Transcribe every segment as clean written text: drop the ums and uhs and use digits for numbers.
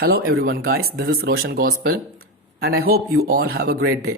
Hello everyone guys, this is Roshan Gospel and I hope you all have a great day.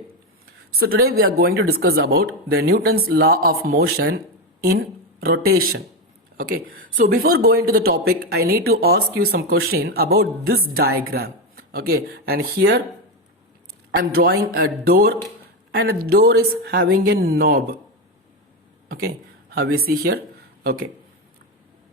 So today we are going to discuss about the Newton's law of motion in rotation. Okay, so before going to the topic, I need to ask you some question about this diagram. Okay, and here I'm drawing a door and the door is having a knob. Okay, how we see here? Okay,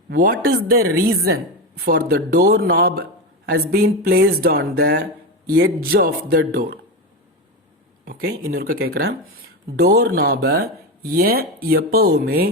what is the reason for the door knob has been placed on the edge of the door? Okay, இன்னொருக்க கேக்குறேன், door நாப ஏன் எப்பவுமே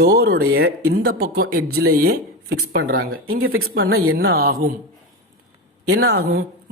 டோருடைய இந்த பக்கம் எட்ஜ்லயே fix பண்றாங்க? இங்க fix பண்ண என்ன ஆகும்?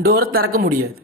டோரை திறக்க முடியாது.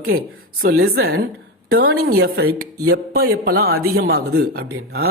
Okay, so listen, turning effect எப்பெல்லாம் அதிகமாகுது அப்படின்னா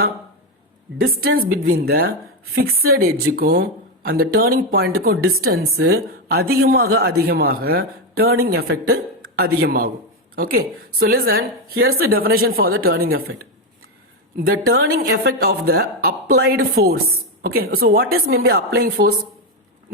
டிஸ்டன்ஸ் பிட்வீன் த ஃபிக்ஸட் எட்ஜுக்கும் அந்த டேர்னிங் பாயிண்ட்டுக்கும் டிஸ்டன்ஸ் அதிகமாக டேர்னிங் எஃபெக்ட் அதிகமாகும். Okay, so listen, here's the definition for the turning effect. The turning effect of the applied force. Okay, so what is mean by applying force?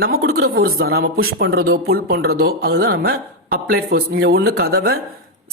நம்ம கொடுக்குற force தான், நம்ம push பண்றதோ புல் பண்றதோ அதுதான் நம்ம அப்ளைட் ஃபோர்ஸ். நீங்க ஒன்று கதவை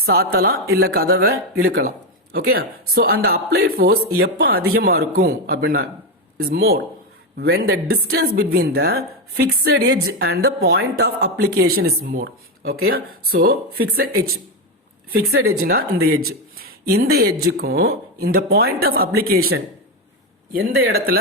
சாத்தலாம் இல்ல கதவை இழுக்கலாம். ஓகே, ஸோ அந்த அப்ளைட் ஃபோர்ஸ் எப்போ அதிகமாக இருக்கும் அப்படின்னா is more when the distance between the fixed edge and the point of application is more. Okay, so fixed edge na இந்த எட்ஜுக்கும் இந்த பாயிண்ட் ஆஃப் அப்ளிகேஷன் எந்த இடத்துல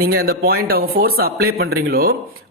நீங்க அந்த பாயிண்ட் ஆஃப் ஃபோர்ஸ் அப்ளை பண்றீங்களோ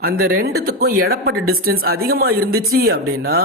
அந்த ரெண்டுத்துக்கும் இடப்பட்ட டிஸ்டன்ஸ் அதிகமா இருந்துச்சு அப்படின்னா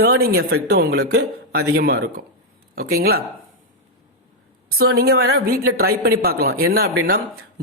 டேர்னிங் எஃபெக்டும் உங்களுக்கு அதிகமா இருக்கும். ஓகேங்களா? ஸோ நீங்க வேணா வீட்டில் ட்ரை பண்ணி பார்க்கலாம். என்ன அப்படின்னா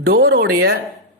டோரோடைய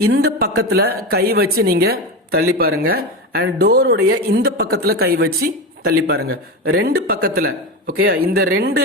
இந்த பக்கத்துல கை வச்சு நீங்க தள்ளி பாருங்க அண்ட் டோருடைய இந்த பக்கத்துல கை வச்சு தள்ளி பாருங்க. ரெண்டு பக்கத்துல ஓகே, இந்த ரெண்டு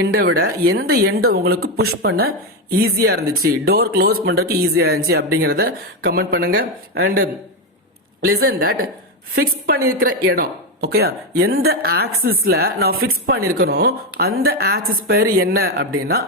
எண்டை விட எந்த எண்டை உங்களுக்கு புஷ் பண்ண ஈஸியா இருந்துச்சு, டோர் க்ளோஸ் பண்றதுக்கு ஈஸியா இருந்துச்சு அப்படிங்கறத கமெண்ட் பண்ணுங்க. அண்ட் லிசன் தட், ஃபிக்ஸ் பண்ணிருக்கிற இடம் ஓகே, எந்த ஆக்சிஸ்ல நான் ஃபிக்ஸ் பண்ணிருக்கனோ அந்த ஆக்சிஸ் பேர் என்ன அப்படின்னா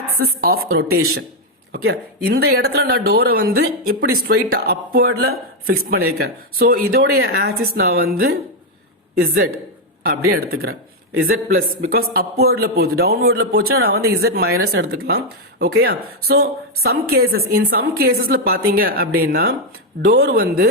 ஆக்சிஸ் ஆஃப் ரொட்டேஷன். ஓகே, இந்த இடத்துல நான் டோரை வந்து இப்படி ஸ்ட்ரைட்டா அப்வர்ட்ல ஃபிக்ஸ் பண்ணிருக்கேன். ஸோ இதோடைய ஆக்சிஸ் நான் வந்து இசட் அப்படியே எடுத்துக்கிறேன். இசட் பிளஸ் பிகாஸ் அப்வர்ட்ல போகுது, டவுன்வர்ட்ல போச்சுன்னா நான் வந்து இசட் மைனஸ் எடுத்துக்கலாம். ஓகேயா? ஸோ இன் சம் கேசஸ்ல பாத்தீங்க அப்படின்னா டோர் வந்து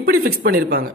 இப்படி ஃபிக்ஸ் பண்ணிருப்பாங்க,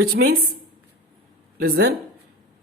which means லிசன்,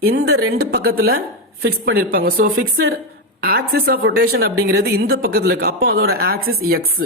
இந்த ரெண்டு பக்கத்துல ஃபிக்ஸ் பண்ணிருப்பாங்க. So fixed axis of rotation அப்படிங்கிறது இந்த பக்கத்துல இருக்கு, அப்போ அதோட ஆக்சிஸ் எக்ஸ்.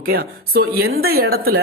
ஓகே, சோ எந்த இடத்துல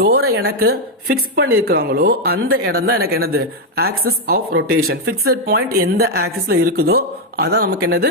டோரை எனக்கு ஃபிக்ஸ் பண்ணிருக்காங்களோ அந்த இடம் தான் எனக்கு என்னது axis of rotation. Fixed point எந்த ஆக்சிஸ்ல இருக்குதோ அதான் நமக்கு என்னது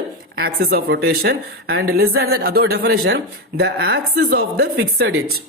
axis of rotation. And listen that, அதோட definition, the axis of the fixed edge.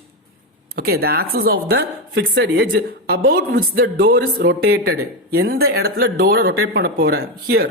Okay, the axis of the fixed edge about which the door is rotated. எந்த இடத்துல டோரை ரொட்டேட் பண்ண போறேன், here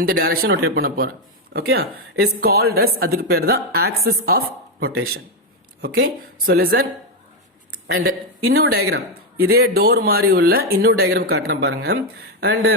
இந்த டைரக்ஷன் ரொட்டேட் பண்ண போறேன். ஓகே, is called as, அதுக்கு பேர் தான் axis of rotation. Okay, so listen, and இன்னொரு டயக்ராம், இதே டோர் மாதிரி உள்ள இன்னொரு டயக்ராம் காட்டுறேன் பாருங்க. அண்ட்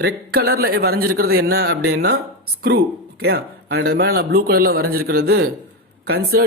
ரெட் கலர்ல வரைஞ்சிருக்கிறது என்ன அப்படின்னா ஸ்க்ரூ. ஓகே, அண்ட் அது மேல நான் ப்ளூ கலர்ல வரைஞ்சிருக்கிறது consider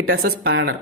it as a spanner.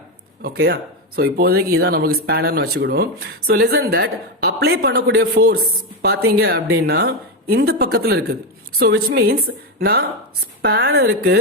ஓகேயா? ஸோ இப்போதைக்கு இதான் நமக்கு ஸ்பேனர்னு வச்சுக்கிடுவோம். ஸோ லிசன் தட், அப்ளை பண்ணக்கூடிய ஃபோர்ஸ் பார்த்தீங்க அப்படின்னா இந்த பக்கத்தில் இருக்குது. ஸோ விச் மீன்ஸ் நான் ஸ்பேனருக்கு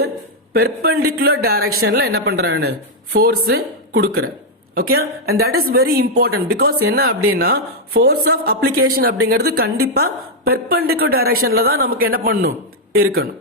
பெர்பெண்டிகுலர் டைரக்ஷன்ல என்ன பண்றேன்னு ஃபோர்ஸ் கொடுக்குறேன். Okay, and that is very important because என்ன அப்படின்னா ஃபோர்ஸ் ஆஃப் அப்ளிகேஷன் அப்படிங்கிறது கண்டிப்பா பெர்பெண்டிகுலர் டைரக்ஷன்ல தான் நமக்கு என்ன பண்ணணும் இருக்கணும்.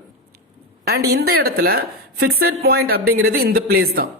அண்ட் இந்த இடத்துல ஃபிக்ஸட் பாயிண்ட் அப்படிங்கிறது இந்த பிளேஸ் தான்.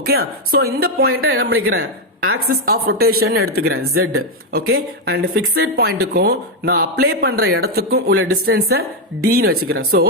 ஓகே, சோ இந்த பாயிண்ட் என்ன பண்ணிக்கிறேன் ஆக்சிஸ் ஆஃப் ரொட்டேஷன் எடுத்துக்கிறேன் Z. ஓகே, அண்ட் ஃபிக்ஸட் பாயிண்ட்டுக்கும் நான் அப்ளை பண்ற இடத்துக்கும் உள்ள டிஸ்டன்ஸை D ன்னு வச்சுக்கிறேன். சோ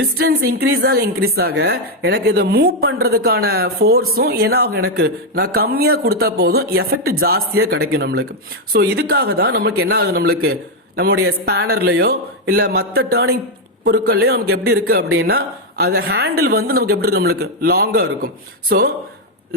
டிஸ்டன்ஸ் இன்க்ரீஸ் ஆக எனக்கு இதை மூவ் பண்றதுக்கான ஃபோர்ஸும் என்ன ஆகும், எனக்கு நான் கம்மியா கொடுத்தா போதும் எஃபெக்ட் ஜாஸ்தியா கிடைக்கும் நம்மளுக்கு. சோ இதுக்காக தான் நம்மளுக்கு என்ன ஆகுது, நம்மளுக்கு நம்மளுடைய ஸ்பேனர்லயோ இல்ல மற்ற டேர்னிங் பொருட்கள்லயும் நமக்கு எப்படி இருக்கு அப்படின்னா அது ஹேண்டில் வந்து நமக்கு எப்படி இருக்கு, நம்மளுக்கு லாங்கா இருக்கும். சோ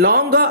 லாங்கா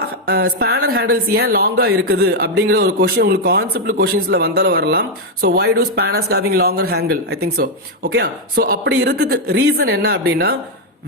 ஸ்பேனர் ஹேண்டில்ஸ் ஏன் லாங்கா இருக்குது அப்படிங்கிற ஒரு கொஸ்டின் உங்களுக்கு கான்செப்ட்ல கொஸ்டின்ஸ்ல வந்தாலும் வரலாம். So why do spanners having longer handle? I think so. Okay, so அப்படி இருக்கு ரீசன் என்ன அப்படின்னா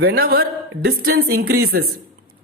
whenever distance increases,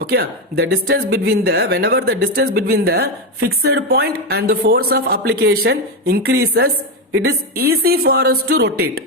okay, the distance between the whenever the distance between the fixed point and the force of application increases, it is easy for us to rotate.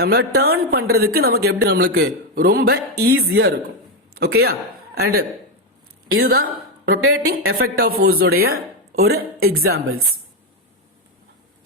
நம்ம turn பண்றதுக்கு நமக்கு எப்படி நம்மளுக்கு ரொம்ப ஈஸியா இருக்கும். ஓகேயா? அண்ட் இதுதான் ரொட்டேட்டிங் எஃபெக்ட் ஆஃப் ஃபோர்ஸ் உடைய ஒரு எக்ஸாம்பிள்ஸ்.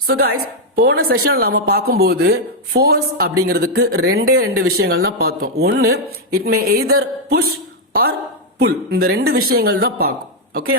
ஸோ கைஸ், போன செஷன்ல நாம பார்க்கும்போது ஃபோர்ஸ் அப்படிங்கிறதுக்கு ரெண்டு விஷயங்கள் தான் பார்த்தோம். ஒன்னு, it may either push or pull. இந்த ரெண்டு விஷயங்கள் தான் பார்க்கும். ஓகே,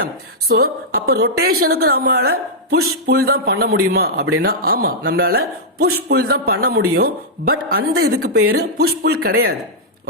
சோ அப்ப ரொட்டேஷனுக்கு நம்மளால புஷ் புல் தான் பண்ண முடியுமா அப்படின்னா ஆமா, நம்மளால புஷ் புல் தான் பண்ண முடியும். பட் அந்த இதுக்கு பேரு புஷ் புல் கிடையாது.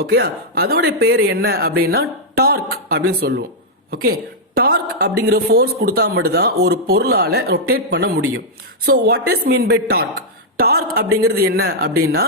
ஓகே, அதோட பேரு என்ன அப்படின்னா டார்க் அப்படின்னு சொல்லுவோம். ஓகே, டார்க் அப்படிங்கிற ஃபோர்ஸ் கொடுத்தா மட்டும்தான் ஒரு பொருளால ரொட்டேட் பண்ண முடியும். So what is mean by torque? Torque அப்படிங்கிறது என்ன அப்படின்னா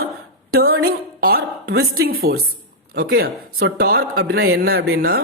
turning or twisting force. Okay, so torque அப்படின்னா என்ன அப்படின்னா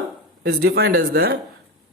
is defined as the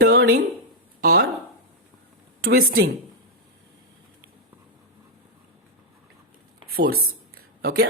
turning or twisting force. Okay,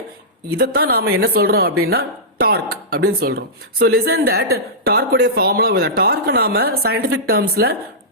இதத்தான் நாம என்ன சொல்றோம் அப்படின்னா டார்க் அப்படின்னு சொல்றோம். சோ லிசன் தட் டார்க் உடைய ஃபார்முலா வித டார்க் நாம சயின்டிபிக் டர்ம்ஸ்ல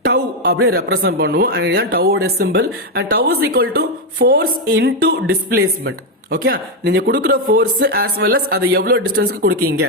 டவ் அப்படி ரெப்ரசன்ட் பண்ணுவோம். அண்ட் இதுதான் டவோட symbol. And tau is equal to force into displacement. Okay, நீங்க கொடுக்குற ஃபோர்ஸ் as well as அதை எவ்வளவு டிஸ்டன்ஸ்க்கு கொடுக்கீங்க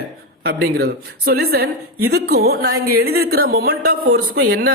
அப்படிங்கிறது. சோ லிசன், இதுக்கும் நான் இங்க எழுதியிருக்கிற மொமெண்ட் ஆஃப் ஃபோர்ஸ்க்கும் என்ன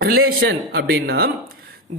ரிலேஷன் அப்படின்னா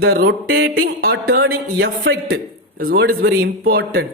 the rotating or turning effect. This word is very important.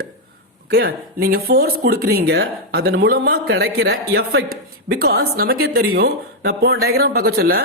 Okay, நீங்க ஃபோர்ஸ் கொடுக்குறீங்க, அதன் மூலமா கிடைக்கிற எஃபெக்ட். பிகாஸ் நமக்கே தெரியும், நான் போன டயக்ராம் பார்க்க சொல்ல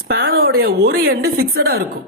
ஸ்பேனோடைய ஒரு எண்டு ஃபிக்ஸடா இருக்கும்.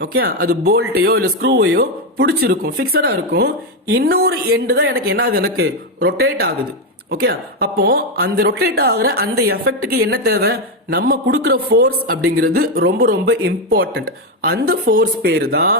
ஓகே, அது போல்ட்டையோ இல்ல ஸ்க்ரூவையோ பிடிச்சிருக்கும், ஃபிக்ஸடா இருக்கும். இன்னொரு எண்டு தான் எனக்கு என்ன ஆகுது, எனக்கு ரொட்டேட் ஆகுது. ஓகே, அப்போ அந்த ரொட்டேட் ஆகுற அந்த எஃபெக்ட்டுக்கு என்ன தேவை? நம்ம கொடுக்கிற ஃபோர்ஸ் அப்படிங்கிறது ரொம்ப ரொம்ப இம்பார்ட்டன்ட். அந்த ஃபோர்ஸ் பேரு தான்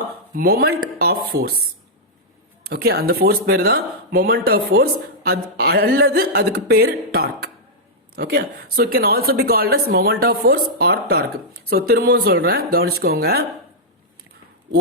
மொமெண்ட் ஆஃப் ஃபோர்ஸ். ஓகே, அந்த ஃபோர்ஸ் பேரு தான் மொமெண்ட் ஆஃப் ஃபோர்ஸ், அல்லது அதுக்கு பேரு torque. Okay, so it can also be called as moment of force or torque. So திரும்பவும் சொல்றேன், கவனிச்சுக்கோங்க.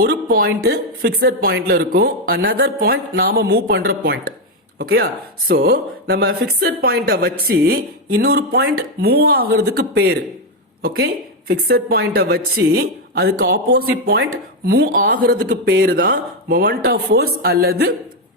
ஒரு பாயிண்ட் ஃபிக்ஸட் பாயிண்ட்ல இருக்கும், another பாயிண்ட் நாம மூவ் பண்ற பாயிண்ட். ஓகேயா? சோ நம்ம ஃபிக்ஸட் பாயிண்ட வச்சு இன்னொரு பாயிண்ட் மூவ் ஆகிறதுக்கு பேரு, ஓகே, ஃபிக்ஸட் பாயிண்ட வச்சு அதுக்கு ஆப்போசிட் பாயிண்ட் மூவ் ஆகிறதுக்கு பேரு தான் மொமெண்ட் ஆஃப் ஃபோர்ஸ் அல்லது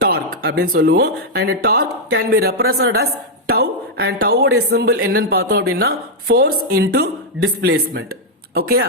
டார்க் அப்படின்னு சொல்லுவோம். And torque can be represented as tau. And டவோட சிம்பிள் என்னன்னு பார்த்தோம் அப்படின்னா ஃபோர்ஸ் இன்டு டிஸ்பிளேஸ்மெண்ட். ஓகேயா?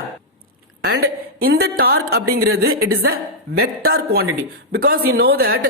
அண்ட் இந்த டார்க் அப்படிங்கிறது it is a vector quantity because you know that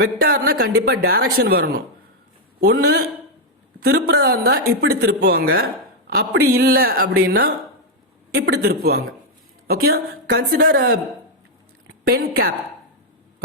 வெக்டார்னா கண்டிப்பா டைரக்ஷன் வரணும். ஒன்னு திருப்புறதா இருந்தா இப்படி திருப்புவாங்க, அப்படி இல்ல அப்படின்னா இப்படி திருப்புவாங்க. Okay, consider pen cap.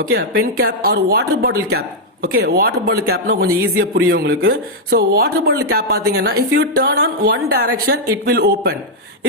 Okay, pen cap or water bottle cap. Okay, water bottle கேப்னா கொஞ்சம் ஈஸியா புரியும் உங்களுக்கு. சோ வாட்டர் பாட்டில் கேப் பாத்தீங்கன்னா if you turn on one direction it will open,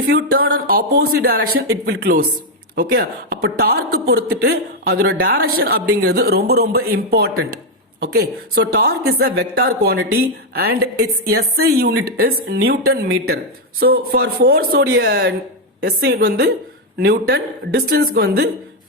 if you turn on opposite direction it will close. Okay, அப்ப torque பொறுத்துட்டு அதோட direction அப்படிங்கிறது ரொம்ப ரொம்ப important. Okay, so torque is a vector quantity and its SI unit is Newton meter. So for force உடைய SI unit வந்து newton, டிஸ்டன்ஸ்க்கு வந்து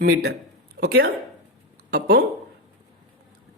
மீட்டர். ஓகே, அப்போ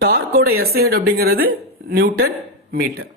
டார்க்கோட SI unit அப்படிங்கிறது newton metre.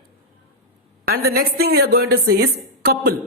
And the next thing we are going to see is couple.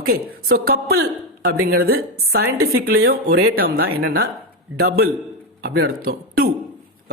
Okay, so couple அப்படிங்கிறது சயின்டிபிக்லயும் ஒரே term தான், என்னன்னா டபுள் அப்படின்னு அர்த்தம், டூ.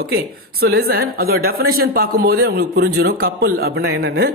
ஓகே, சோ லிசன், அதோட டெஃபினேஷன் பார்க்கும்போதே உங்களுக்கு புரிஞ்சிடும் கப்பல் அப்படின்னா என்னன்னு.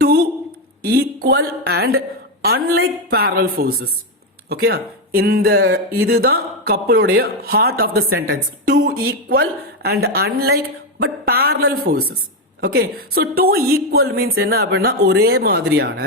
Two equal and unlike parallel forces. Okay, இந்த இதுதான் கப்பலுடைய heart of the sentence. Two equal and unlike but parallel forces. Okay, so two equal means என்ன அப்படின்னா ஒரே மாதிரியான,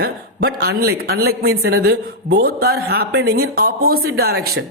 பட் அன்லைக் மீன்ஸ் என்னது? Both are happening in opposite direction.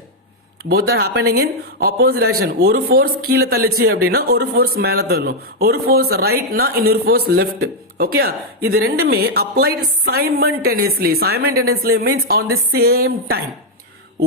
both are happening in opposite direction. ஒரு force கீழே தள்ளிச்சு அப்படின்னா ஒரு ஃபோர்ஸ் மேல தள்ளும், ஒரு ஃபோர்ஸ் ரைட்னா இன்னொரு ஃபோர்ஸ் லெஃப்ட். ஓகே, இது ரெண்டுமே applied simultaneously. Simultaneously means on the same time.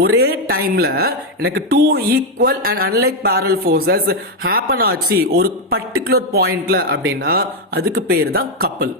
ஒரே டைம்ல எனக்கு two equal and unlike parallel forces happen ஆச்சு ஒரு பர்டிகுலர் பாயிண்ட்ல அப்படின்னா அதுக்கு பேர் தான் கப்பல்.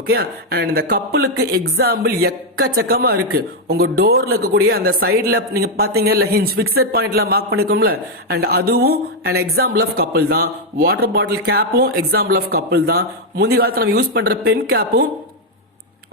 ஓகே. அண்ட் இந்த கப்பலுக்கு எக்ஸாம்பிள் எக்கச்சக்கமா இருக்கு. உங்க டோர்ல இருக்கக்கூடிய அந்த சைடுல நீங்க பாத்தீங்க இல்ல ஹிஞ்ச் ஃபிக்ஸட் பாயிண்ட்ல மார்க் பண்ணிக்கோம்ல, அண்ட் அதுவும் an எக்ஸாம்பிள் ஆஃப் கப்பல் தான். வாட்டர் பாட்டில் கேப்பும் எக்ஸாம்பிள் ஆஃப் கப்பல் தான். முந்தைய காலத்துல நம்ம யூஸ் பண்ற பென் கேப்பும்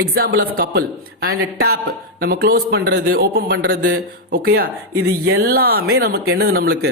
எக்ஸாம்பிள் ஆஃப் கப்பல். அண்ட் டேப் நம்ம க்ளோஸ் பண்றது ஓபன் பண்றது, ஓகேயா, இது எல்லாமே நமக்கு என்னது, நம்மளுக்கு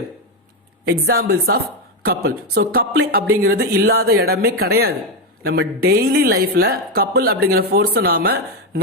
எக்ஸாம்பிள்ஸ் ஆஃப் கப்பல். ஸோ கப்ளிங் அப்படிங்கிறது இல்லாத இடமே கிடையாது. நம்ம டெய்லி லைஃப்ல கப்பல் அப்படிங்கிற ஃபோர்ஸ்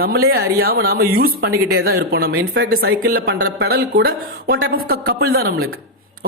நம்மளே அறியாம நாம யூஸ் பண்ணிக்கிட்டே தான் இருப்போம். நம்ம இன்ஃபேக்ட் சைக்கிள்ல பண்ற பெடல் கூட ஒன் டைப் ஆஃப் கப்பல் தான் நம்மளுக்கு.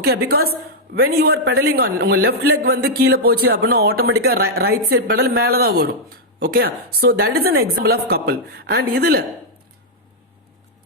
Okay, because when you are pedaling on, உங்க லெஃப்ட் லெக் வந்து கீழே போச்சு அப்படின்னா ஆட்டோமேட்டிக்கா ரைட் சைட் பெடல் மேல தான் வரும். Okay, so that is an example of couple. and இதுல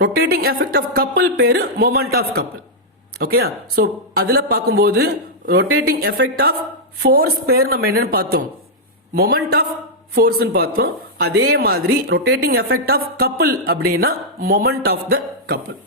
rotating effect of couple பேரு moment of couple. Okay, so அதுல பார்க்கும்போது rotating effect of force பேர் நம்ம என்னன்னு பார்த்தோம், moment of force ன்னு பார்த்தோம். அதே மாதிரி rotating effect of couple அப்படின்னா moment of the couple.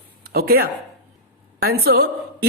Okay, and so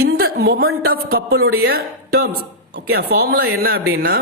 இந்த moment of couple உடைய terms, ஓகே, ஃபார்முலா என்ன அப்படின்னா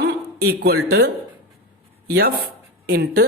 m equal to f into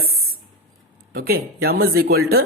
s. Okay, m is equal to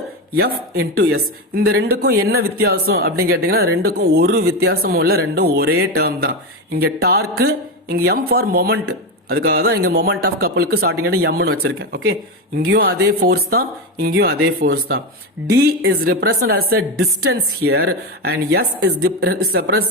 f into s. இந்த ரெண்டுக்கும் என்ன வித்தியாசம் அப்படின்னு கேட்டீங்கன்னா ரெண்டுக்கும் ஒரு வித்தியாசமும் இல்ல, ரெண்டும் ஒரே டேர்ம் தான். இங்க டார்க், இங்க m ஃபார் மொமெண்ட். அதுக்காக தான் இங்க மொமெண்ட் ஆஃப் கப்பலுக்கு ஸ்டார்டிங் m னு வச்சிருக்கேன். ஓகே, இங்கேயும் அதே ஃபோர்ஸ் தான், இங்கேயும் அதே ஃபோர்ஸ் தான். d is represented as a distance here and s is represented as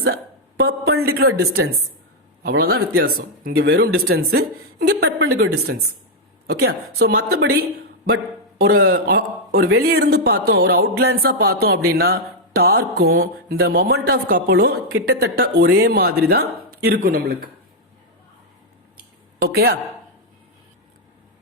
perpendicular distance. அவ்வளவுதான் வித்தியாசம். இங்க வெறும் டிஸ்டன்ஸ், இங்க பெர்பெண்டிகுலர் டிஸ்டன்ஸ். ஓகே, சோ மத்தபடி பட் ஒரு வெளியே இருந்து பார்த்தோம், ஒரு அவுட்லைன்ஸா பார்த்தோம் அப்படின்னா டார்க்கும் இந்த மொமெண்ட் ஆஃப் கப்பலும் கிட்டத்தட்ட ஒரே மாதிரி தான் இருக்கும் நம்மளுக்கு. Okay,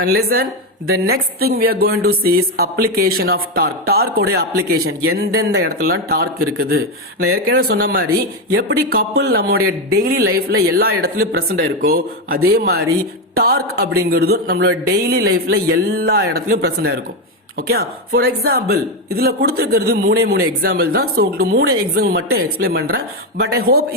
and listen, the next thing we are going to see is application of torque. torque உடைய application எந்தெந்த இடத்துல டார்க் இருக்குது. நான் ஏற்கனவே சொன்ன மாதிரி எப்படி கப்பல் நம்மளுடைய டெய்லி லைஃப்ல எல்லா இடத்துலயும் பிரசன்ட் இருக்கோ அதே மாதிரி டார்க் அப்படிங்கிறது நம்மளோட டெய்லி லைஃப்ல எல்லா இடத்துலயும் பிரசன்ட் இருக்கும். ஓகே, ஃபார் எக்ஸாம்பிள் இதுல கொடுத்திருக்கிறது மூணே எக்ஸாம்பிள் தான். ஸோ உங்களுக்கு 3 எக்ஸாம்பிள் மட்டும் எக்ஸ்பிளைன் பண்றேன். But I hope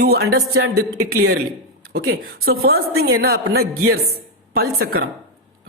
you understand it clearly. Okay, so first thing என்ன அப்படின்னா கியர்ஸ், பல் சக்கரம்.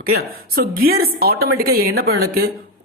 ஓகே, ஸோ கியர்ஸ் ஆட்டோமேட்டிக்கா என்ன பண்ணனுக்கு,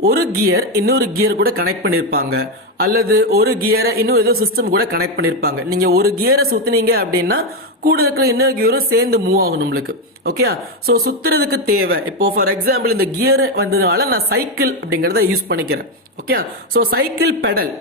ஒரு கியர் இன்னொரு கியர் கூட கனெக்ட் பண்ணிருப்பாங்க, அல்லது ஒரு கியரை இன்னும் ஏதோ சிஸ்டம் கூட கனெக்ட் பண்ணிருப்பாங்க. நீங்க ஒரு கியரை சுத்தினீங்க அப்படின்னா கூட இருக்கிற இன்னொரு கியரும் சேர்ந்து மூவ் ஆகும் நம்மளுக்கு. ஓகே, சோ சுத்துறதுக்கு தேவை. இப்போ ஃபார் எக்ஸாம்பிள் இந்த கியர் வந்ததுனால நான் சைக்கிள் அப்படிங்கறத யூஸ் பண்ணிக்கிறேன். ஓகே, சோ சைக்கிள் பெடல்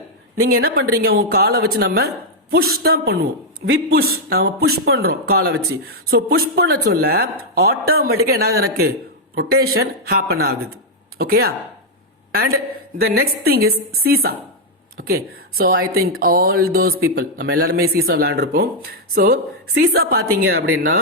நீங்க என்ன பண்றீங்க, உங்க காலை வச்சு நம்ம புஷ் தான் பண்ணுவோம். வி புஷ், நாம புஷ் பண்றோம் காலை வச்சு. சோ புஷ் பண்ண சொல்ல ஆட்டோமேட்டிக்கா என்ன எனக்கு ரொட்டேஷன் ஹேப்பன் ஆகுது. ஓகேயா, and the next thing is seesaw. Okay, so I think all those people நம்ம எல்லாரும் seesaw விளையாண்டிருப்போம். so seesaw பாத்தீங்க அப்படின்னா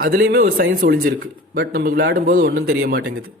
அதுலயுமே ஒரு சயின்ஸ் ஒளிஞ்சிருக்கு. பட் நம்ம விளையாடும் போது ஒன்றும் தெரிய மாட்டேங்குது.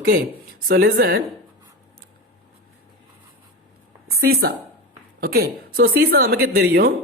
Okay, so listen, seesaw. Okay, so seesaw நமக்கே தெரியும்,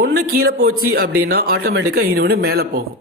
ஒன்னு கீழே போச்சு அப்படின்னா ஆட்டோமேட்டிக்கா இன்னொன்னு மேல போகும்.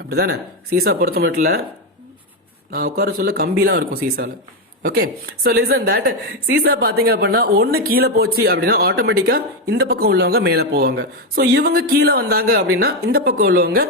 அப்படிதானே? சீசா பொறுத்த மட்டும் நான் உட்கார சொல்ல கம்பிலாம் இருக்கும் சீசால. Okay, so listen that, seesaw பாத்தீங்க அப்படின்னா ஒன்னு கீழே போச்சு அப்படின்னா ஆட்டோமேட்டிக்கா இந்த பக்கம் உள்ளவங்க மேல போவாங்க. சோ இவங்க கீழே வந்தாங்க அப்படின்னா இந்த பக்கம் உள்ளவங்க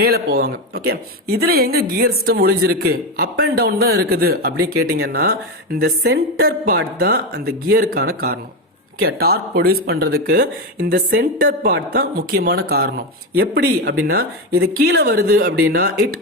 மேல போவாங்க. ஓகே, இதுல எங்க கியர் சிஸ்டம் ஒளிஞ்சிருக்கு, அப் அண்ட் டவுன் தான் இருக்குது அப்படின்னு கேட்டீங்கன்னா இந்த சென்டர் பார்ட் தான் அந்த கியருக்கான காரணம். ஓகே, டார்க் ப்ரொடியூஸ் பண்றதுக்கு இந்த சென்டர் பார்ட் தான் முக்கியமான காரணம். எப்படி அப்படின்னா இது கீழே வருது அப்படின்னா இட்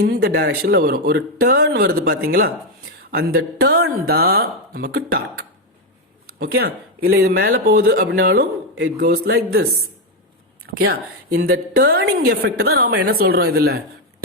இந்த டைரக்ஷன்ல வரும். ஒரு டர்ன் வருது பாத்தீங்களா, அந்த டர்ன் தான் நமக்கு டார்க். ஓகே, இல்ல இது மேல போகுது அப்படின்னாலும் it goes like this. Okay, இந்த டர்னிங் எஃபெக்ட் தான் நாம என்ன சொல்றோம் இதுல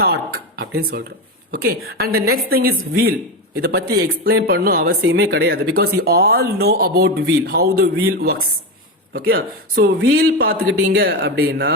டார்க் அப்படின்னு சொல்றோம். Okay, and the next thing is wheel. இத பத்தி எக்ஸ்பிளைன் பண்ணனும் அவசியமே கிடையாது. Because you all know about wheel, how the wheel works. Okay, so wheel பாத்துக்கிட்டீங்க அப்படின்னா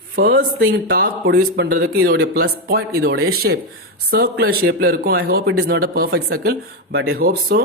ஃபர்ஸ்ட் திங் டார்க் ப்ரொடியூஸ் பண்றதுக்கு இதோட பிளஸ் பாயிண்ட் இதோட ஷேப் சர்க்குலர் ஷேப்ல இருக்கும். I hope it is not a perfect circle, but I hope so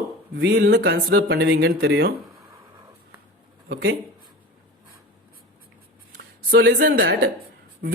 வீல்னு consider பண்ணுவீங்கன்னு தெரியும். Okay, so listen that,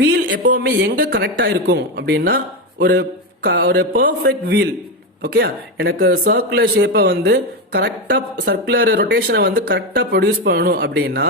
wheel எப்பவுமே எங்க கனெக்ட் ஆயிருக்கும் அப்படின்னா ஒரு பெர்ஃபெக்ட் வீல். ஓகே, எனக்கு சர்க்குலர் ஷேப்பை வந்து கரெக்டா சர்க்குலர் ரொட்டேஷனை வந்து கரெக்டா ப்ரொடியூஸ் பண்ணணும் அப்படின்னா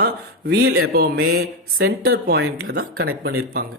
வீல் எப்பவுமே சென்டர் பாயிண்ட்ல தான் கனெக்ட் பண்ணிருப்பாங்க.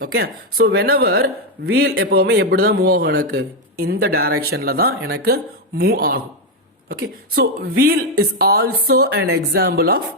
ஓகே ஸோ வெனவர் வீல் எப்பவுமே எப்படி தான் மூவ் ஆகும் எனக்கு இந்த டைரக்ஷன்ல தான் எனக்கு மூவ் ஆகும் okay so wheel is also an example of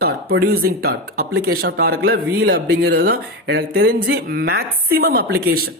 torque producing torque application of டார்க்ல வீல் அப்படிங்கிறது தான் எனக்கு தெரிஞ்சு மேக்ஸிமம் அப்ளிகேஷன்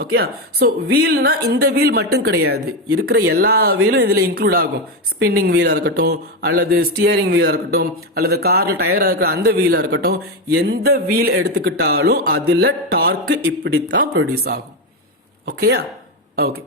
ஓகே ஸோ வீல்னா இந்த வீல் மட்டும் கிடையாது இருக்கிற எல்லா வீலும் இதில் இன்க்ளூட் ஆகும் ஸ்பின்னிங் வீலாக இருக்கட்டும் அல்லது ஸ்டியரிங் வீலாக இருக்கட்டும் அல்லது காரில் டயராக இருக்கிற அந்த வீலாக இருக்கட்டும் எந்த வீல் எடுத்துக்கிட்டாலும் அதில் டார்க்கு இப்படித்தான் ப்ரொடியூஸ் ஆகும் ஓகேயா okay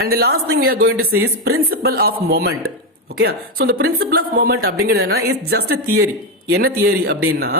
and the last thing we are going to see is principle of moment okay so the principle of moment அப்படிங்கிறது என்ன is just a theory என்ன தியரி அப்படின்னா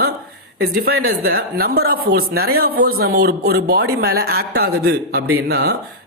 is defined as the number of force நிறைய force நம்ம ஒரு பாடி மேல act ஆகுது அப்படின்னா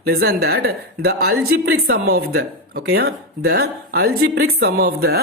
listen that the algebraic sum of the okay the algebraic sum of the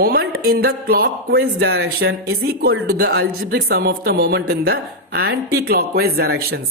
moment in the clockwise direction is equal to the algebraic sum of the moment in the anti-clockwise directions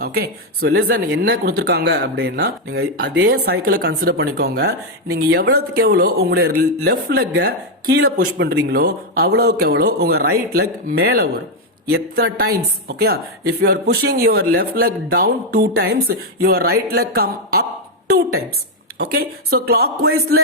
okay so listen என்ன கொடுத்துருக்காங்க அப்படின்னா நீங்க அதே சைக்கிளை consider பண்ணிக்கோங்க நீங்க எவ்வளவுக்கு எவ்வளோ உங்களுடைய லெஃப்ட் லெக்கை கீழே புஷ் பண்றீங்களோ அவ்வளவுக்கு எவ்வளோ உங்க ரைட் லெக் மேலே வரும் எத்தனை times okay if you are pushing your left leg down 2 times your right leg come up 2 times okay so clock வைஸ்ல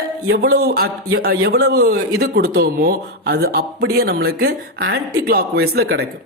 எவ்வளவு இது கொடுத்தோமோ அது அப்படியே நம்மளுக்கு ஆன்டி கிளாக் வைஸ்ல கிடைக்கும்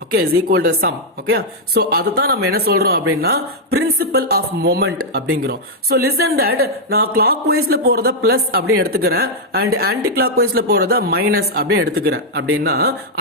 okay is equal to sum okay so அதுதான் நம்ம என்ன சொல்றோம் அப்படின்னா பிரின்சிபல் ஆஃப் மொமெண்ட் அப்படிங்கிறோம் சோ லிசன் தட் நான் கிளாக் வைஸ்ல போறத பிளஸ் அப்படின்னு எடுத்துக்கிறேன் அண்ட் ஆன்டி கிளாக் வைஸ்ல போறத மைனஸ் அப்படின்னு எடுத்துக்கிறேன் அப்படின்னா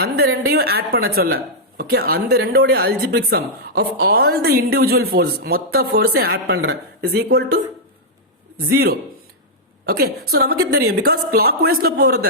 அந்த ரெண்டையும் ஆட் பண்ண சொல்ல ஓகே அந்த ரெண்டோட algebraic sum of all the individual force மொத்த ஃபோர்ஸை ஆட் பண்றேன் is equal to 0 okay so நமக்கு தெரியும் பிகாஸ் கிளாக் வைஸ்ல போறத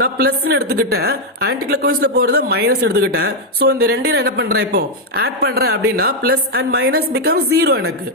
நான் பிளஸ் எடுத்துக்கிட்டேன் ஆன்டி கிளாக் வைஸ்ல போறத மைனஸ் எடுத்துக்கிட்டேன் சோ இந்த ரெண்டையும் என்ன பண்றேன் இப்போ ஆட் பண்றேன் அப்படின்னா பிளஸ் அண்ட் மைனஸ் பிகம் 0 எனக்கு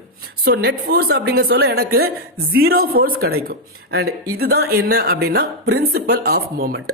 சோ நெட் ஃபோர்ஸ் அப்படிங்க சொல்ல எனக்கு 0 ஃபோர்ஸ் கிடைக்கும் அண்ட் இதுதான் என்ன அப்படின்னா principle of moment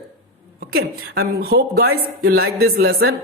okay I hope guys you like this lesson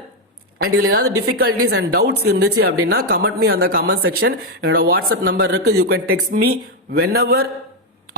and இதுல ஏதாவது டிஃபிகல்டிஸ் அண்ட் டவுட்ஸ் இருந்துச்சு அப்படின்னா கமெண்ட் மீ அந்த கமெண்ட் செக்ஷன் என்னோட வாட்ஸ்அப் நம்பர் இருக்கு you can text me whenever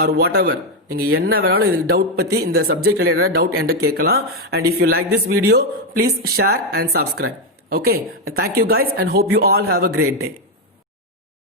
or whatever நீங்க என்ன வேணாலும் இது டவுட் பத்தி இந்த சப்ஜெக்ட் ரிலேட்டட் டவுட் என்கிட்ட கேட்கலாம் and if you like this video please share and subscribe okay thank you guys and hope you all have a great day